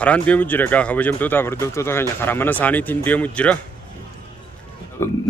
karaan deemu jira gaa kabajamtoota hordoftoota keenya karaa mana isaaniitiin deemu jira.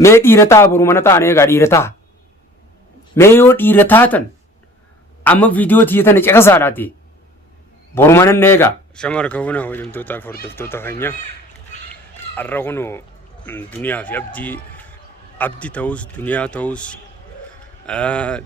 Mee dhiira ta'a boru mana ta'an eegaa dhiira ta'a. Mee yoo dhiira taatan amma viidiyoo tiyyatan caqasaadhaati. Boru mana eegaa. Shamar kabuna kabajamtoota hordoftoota keenya har'a kun duniyaa fi abdii ta'us duniyaa ta'us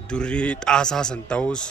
durri xaasaa san ta'us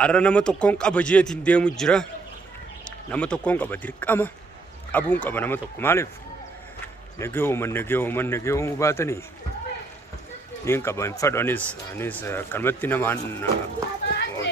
har'a nama tokkoon qaba jeetiin deemu jira. Nama tokkoon qaba dirqama qabuun qaba nama tokko maaliif nagee baatanii niin qaba hin fadhu anis kalmatti namaan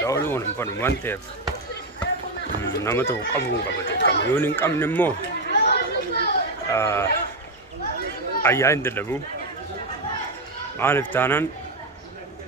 daawwaluun hin fadhu waan ta'eef nama tokko qabuun qaba dirqama yoo hin qabne immoo ayyaa hin dadhabu maaliif taanaan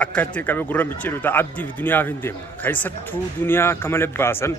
akka itti qabe gurra micciiru ta'a abdiif duniyaaf hin deema keessattuu duniyaa akka malee baasan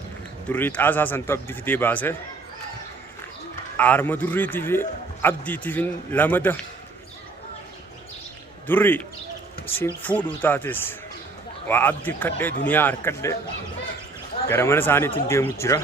durri xaasaa santu abdii fidee baase aarma durriitiif abdiitiif lamada durri siin fuudhuu taates waa abdii kadhee duniyaa harkadhee gara mana isaaniitiin deemu jira.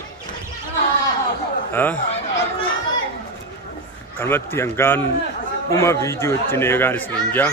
Kalmatti hangaan dhuma viidiyoo ittiin eegaan isin jaa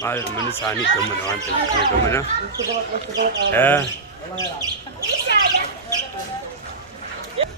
maal mana isaanii gamana waan ta'eef kana gamana.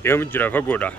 Deemu jira fagoodha.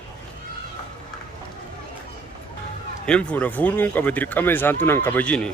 Hin fuudhuun qaba dirqama isaantu nan kabajini.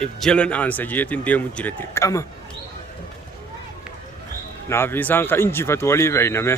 If jalan aansa jeetiin deemu jira dirqama. Naaf isaan ka injifatu walii fayyiname.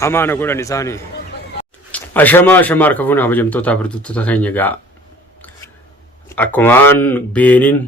Hamaana godhan isaanii. Ashamaa harkafuun kabajamtoota hordoftoota keenya gaa. Akkumaan beeniin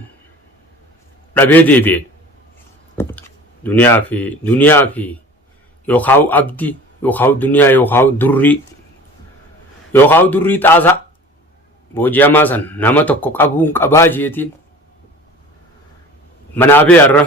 dhabee deebi'e. Duniyaa fi yookaan abdii yookaan duniyaa yookaan durrii xaasaa booji'amaa san nama tokko qabuun qabaa jeetiin manaa bee har'a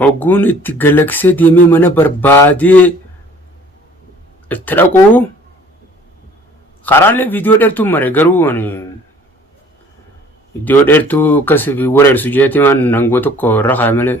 hogguun itti galaksee deemee mana barbaadee itti dhaquu karaalee viidiyoo dheertuun mare garuu viidiyoo dheertuu akkasii wareersu jeetii waan nangoo tokko irra kaa'e malee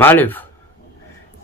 maaliif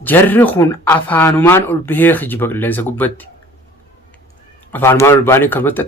jarri kun afaanumaan ol bahee kijiba qilleensa gubbatti afaanumaan ol baanii kamatti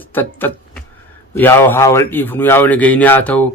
yaa'u haa wal dhiifnu yaa'u nagayni haa ta'u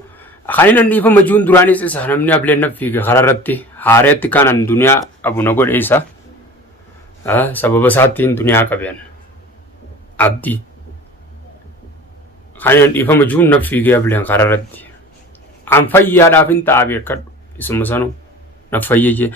kan inni dhiifama juun duraanis isa namni ableen naffiige kararratti haareetti kanan duniyaa abuna godhe isa sababa isaattiin duniyaa qabeen abdii kan inni dhiifama juun naffiige ableen kararratti an fayyaadhaaf hin ta'a beekadhu isuma sanuu naffayyee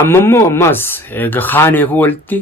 ammoo ammas eega kaaneefu walitti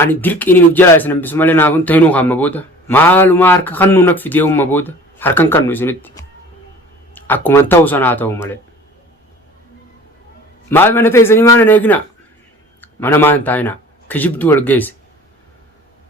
ani dirqiin nuuf jalaa isin hambisu malee naafun ta'inuu hamma booda maaluma harka kan nu naffi deemuma booda harkan kan nu isinitti akkuma ta'u sanaa ta'u malee maal mana ta'isanii maana eegina mana maan taa'ina kijibdu wal geesse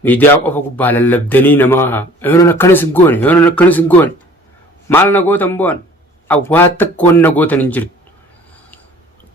miidiyaa qofa gubbaa lallabdanii namaa yoona akkanas hin goone maal na gootan bu'an awwaa takkoon na gootan hin jirtu.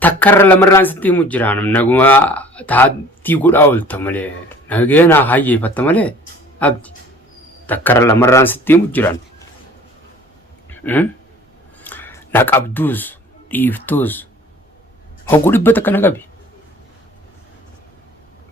Takkarra lamarraan sitti himu jira naguma taattii godhaa oolta malee nageenaa hayyeeffatta malee abdi takkarra lamarraan sitti himu jiran naqabduus dhiiftuus hogguu dhibbata kana qabi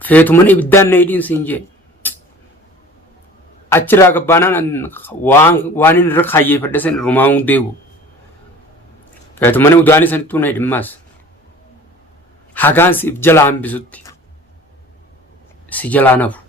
feetuman ibiddaan na hidhiin siin jee achirraa gabbaanaan waan inni irra hayyeeffadhe san irrumaa hundeebu feetuman udaanii sanittuu na hidhimmaas. Hagaan siif jalaa hambisutti si jalaa nafu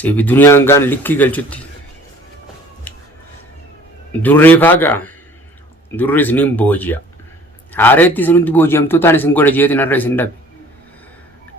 siif duniyaan gaan likkii galchutti durreefaa ga'a durri isiniin booji'a haareetti isin hundi booji'amtootaan isin godha jeetiin har'a isin dhabe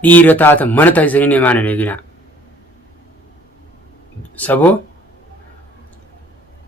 dhiira taatan mana ta'a isiniin himaan hin eegina saboo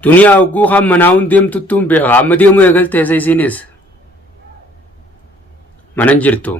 duniyaa hogguu kan manaa hun deemtuttuun beeka amma deemuu eegalteessa isinis manan jirtu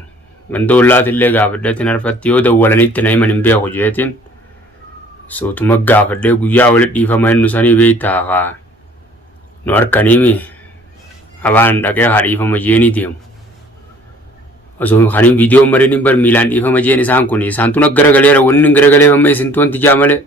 ganda ollaatillee gaafadheetiin harfatti yoo dawwalaniitti na himan hin beeku jeetiin sootuma gaafadhee guyyaa walitti dhiifama hinnu sanii beeytaa kaa nu harkaniimi abaan dhaqee haa dhiifama jeenii deemu osoo kaniin viidiyoo mariin bar miilaan dhiifama jeen isaan kun isaan tun garagaleera wanni garagaleeffama isintu wanti jaa malee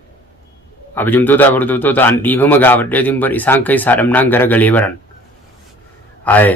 abjumtoota furdootoota an dhiifama gaafadheetiin bar isaan keessaa dhamnaan garagalee baran haye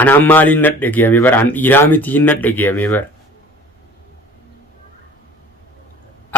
anaan maaliin na dhagayame bara an dhiiraa mitiin na dhagayame bara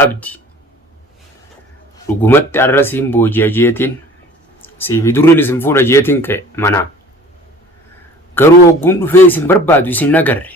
abdi dhugumatti arrasiin booji'a jeetiin siifi durrin isin fuudha jeetiin ka'e manaa garuu hogguun dhufee isin barbaadu isin nagarre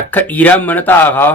akka dhiiraan mana taa'aa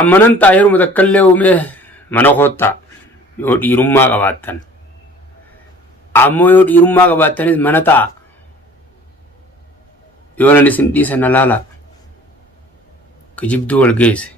ammanan taa'eeruma takkallee uumee mana koottaa yoo dhiirummaa qabaattan ammoo yoo dhiirummaa qabaattanis mana taa'a yoo nan isin dhiisa na laala kijibduu wal geesse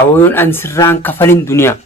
awoo yoon an sirraan kafalin duniyaa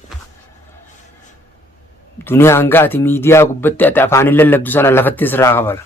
hanga ati miidiyaa gubbatti ati afaanin lallabdu sana lafatti sirraa kafala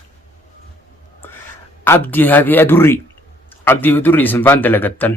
abdii fi durri isin faan dalagattan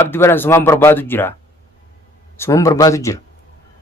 abdi baran sumaan barbaadu jira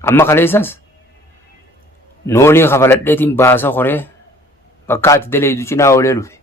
amma kaleessas noolii kafaladheetiin baasa koree bakka ati daleedu cinaa oolee dhufe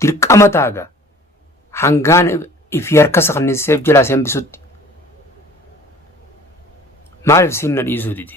dirqama taaga hangaan ifi harka sakniseef jalaa sembisutti maaliif isin na dhiisuu dide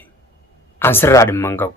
an sirraa dhimman qabu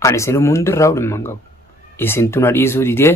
an isin hundirraa dhimman qabu isintu na dhiisuu dide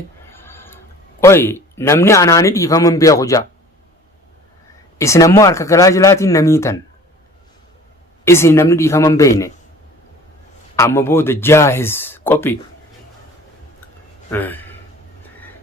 oy namni anaani dhiifaman beeku jaa isin ammoo harka galaa jalaatiin namiitan isin namni dhiifaman beeyne amma booda jaahis qophii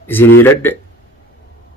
isin hidhadhe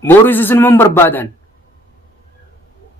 boorus isin man barbaadan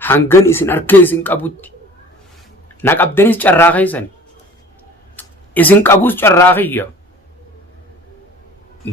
hangan isin arkee isin qabutti na qabdanis carraa keessan isin qabus carraa kiyya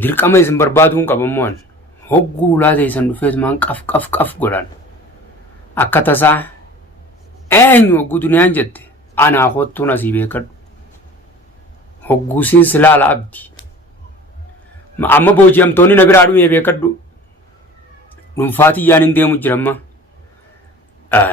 dirqama isin barbaaduun qabammoon hogguu laata isin dhufeetumaan qaf godhan akka tasaa eenyu hogguu duniyaan jette anaa kottuun asii beekadhu hogguusiin silaala abdi amma booji'amtoonni na biraa dhumee beekadhu dhuunfaatiyyaan hin deemu jiramma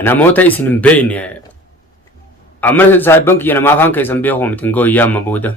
namoota isin hin beeyne amma saayibban kiyya nama afaan keessan beekuu mitin gooyyaa amma booda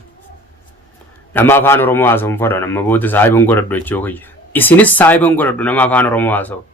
nama afaan oromoo haasa'uun fadhan amma booda saayibban godhadhu jechuu kiyya isinis saayibban godhadhu nama afaan oromoo haasa'u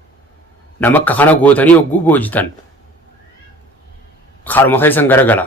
nama akka kana gootanii hogguu boojitan haruma keessan garagala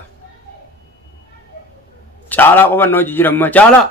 caalaa qofannoo jijjiiramma caalaa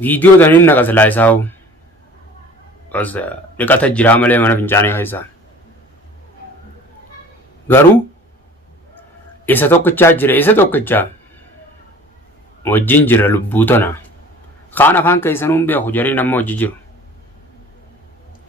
viidiyoo taniin naqas laayisaa'u dhiqata jiraa malee mana fincaanii keessaa garuu isa tokkichaa wajjin jira lubbuu tana kaan afaan keessanuun beeku jariin amma hojii jiru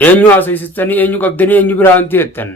eenyu haasofsiistanii eenyu qabdanii eenyu biraan teettan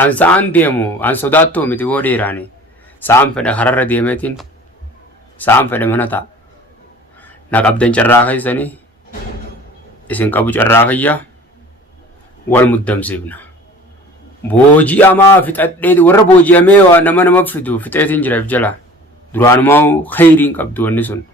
an sa'aan deemu an sodaattoo miti boo dheeraani sa'aan fedha kararra deemeetiin sa'aan fedha mana ta'a na qabdan carraa keessanii isin qabu carraa kiyya wal muddamsiifna booji'amaa fixadheeti warra booji'amee waa nama fidu fixeetiin jiraaf jala duraanumaa khayriin qabdu wanni sun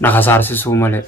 na kasaarsisuu malee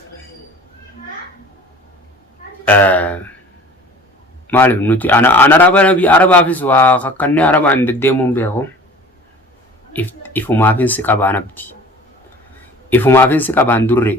maaliif nuti ana arabaafis waa kakkannee arabaan hin deddeemuun beeku ifumaafin si qabaan abdi ifumaafin si qabaan durre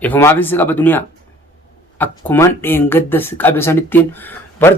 ifumaafin si qaba duniyaa akkuman dheengadda si qabe sanittiin bar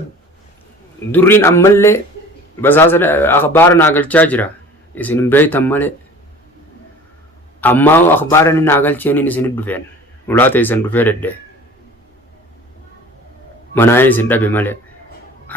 durriin ammallee basaasa akhbaara naa galchaa jira isin hin beeytan malee ammaa akhbaara ni naa galcheeniin isin dhufeen ulaa teessan dhufee dedde manaayin isin dhabe malee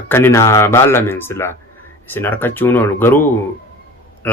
akkani naa baalameen silaa isin harkachuun oolu garuu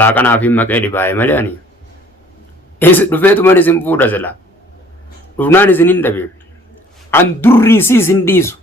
laaqanaa fi maqee dhibaaye malee ani isin dhufeetuman isin fuudha silaa dhufnaan isin hin dhabe an durrii si isin dhiisu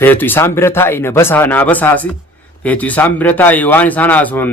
feetu isaan bira taa'e naa basaasi feetu isaan bira taa'e waan isaan haasuun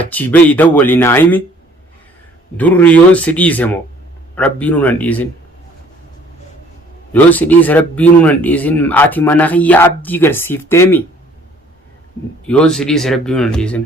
achii ba'i dawwali naa himi durri yoon si dhiise moo rabbiin unan dhiisin yoon si dhiise rabbiin unan dhiisin ati mana kiyya abdii garsiifteemi yoon si dhiise rabbiin unan dhiisin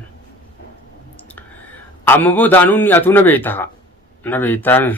amma boodaanuun atuu na beeytaame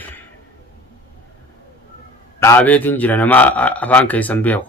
dhaabeetiin jira nama afaan keessan beeku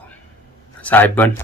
saayibban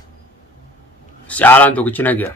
caalaan tokkichi nagaa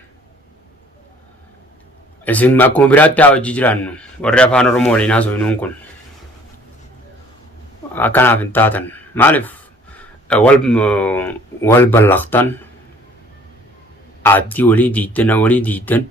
isin akkuma biraatti haa hojii jiraannu warri afaan oromoo waliin haasofnuun kun akkanaaf hin taatan maaliif wal ballaqtan aaddii walii diiddan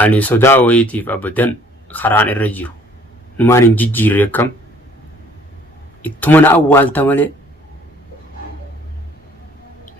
ani sodaa wayiitiif abadan karaan irra jiru numaan hin jijjiirre akkam ittuma na awwaalta malee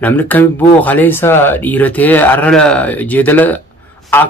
namni kamibboo kaleessa dhiiratee arra jeedala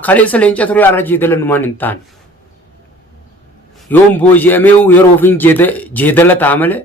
kaleessa leenca ture arra jeedala numaan hin taane yoon booji'amee yeroo ofiin jeedala ta'a malee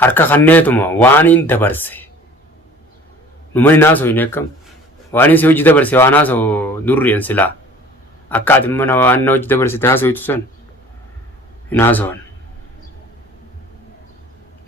harka kanneetuma waan hin dabarse numaan hin haasoo hin eekkam waan hin si hojii dabarse waan haasoo durri'an silaa akka ati mana waan hojii dabarsite haasoo itu san hin haasoon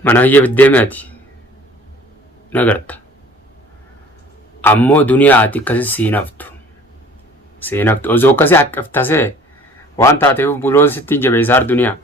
mana hiyya biddeeme ati nagarta ammoo duniyaa ati akkasi siinaftu osoo akkasi haqqiftasee waan taateef buloon sittiin jabeessaar duniyaa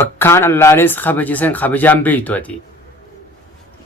bakkaan allaalees kabajisan kabajaan beeytu ati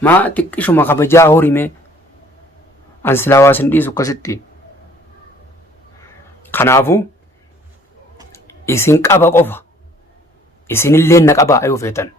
maa xiqqishuma kabajaa horime an silaa waasin dhiisu akkasitti kanaafu isin qaba qofa isinillee na qaba ayuu feetan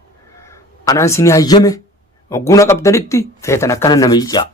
anaan sini hayyame ogguna qabdanitti feetan akkana nama hiicaa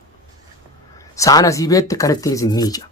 saan asii beetti kanatti isin hiica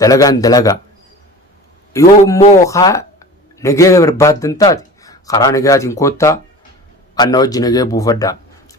dalagaan dalagaa yoo immoo haa nagee barbaaddan taate karaa nagaatiin koottaa anna wajji nagee buufaddaa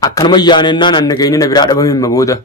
akkanuma yaanennaan an nageenyi na biraa dhabamimma booda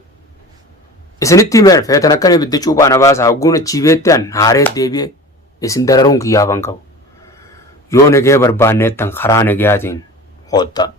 isinitti himeer feetan akkana ibidda cuuphaa na baasaa ogguna achii beetti an haaree deebi'e isin dararuun kiyyaafan qabu yoo nagee barbaanneettan karaa nagaatiin hoottaa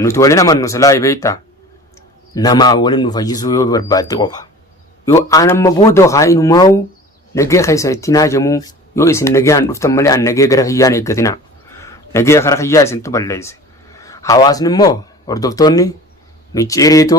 nuti waliin amannu silaa beektaa namaa waliin nu fayyisuu yoo barbaadde qofa yoo an amma booda haa inumaa'u nagee keessan itti naajamuu yoo isin nagaan dhuftan malee an nagee gara kiyyaan eeggatina nagee kara kiyyaa isintu balleesse hawaasni immoo hordoftoonni micciiriitu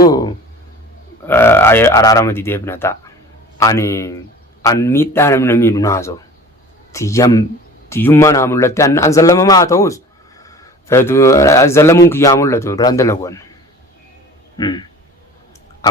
araarama dideebna ta'a an miidhaa namni miidhu na haasa'u tiyyummaa naa mul'atte an zallamamaa haa ta'us feetu zallamuun kiyyaa mul'atu duraan dalaguun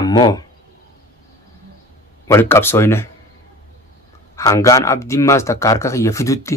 ammoo walitti qabsooyne hangaan abdiin maas takka harka kiyya fidutti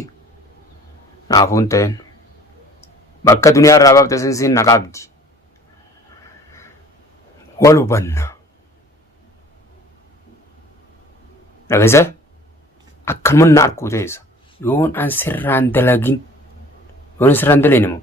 naafuun ta'een bakka duniyaa irraa baafte sinsiin na qabdi wal hubanna dhageessa akkanuma na arkuu ta'eessa yoon an sirraan dalagin yoon sirraan daleen immoo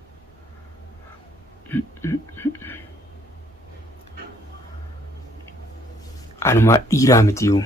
anuma dhiiraa mitiyuu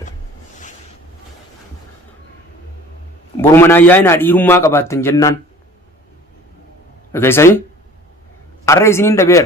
boruma naa yaa'inaa dhiirummaa qabaattan jennaan dhageessanii arra isiniin dhabeer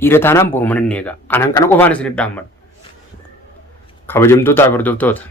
dhiira taanaan boruma nan eega anan kana qofaan isinit dhaammadha kabajamtootaaf hordoftoota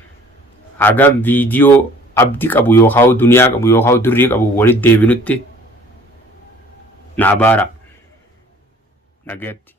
haga viidiyoo abdi qabu yookaan duniyaa qabu yookaan durrii qabu walitti deebinutti naa baara nageetti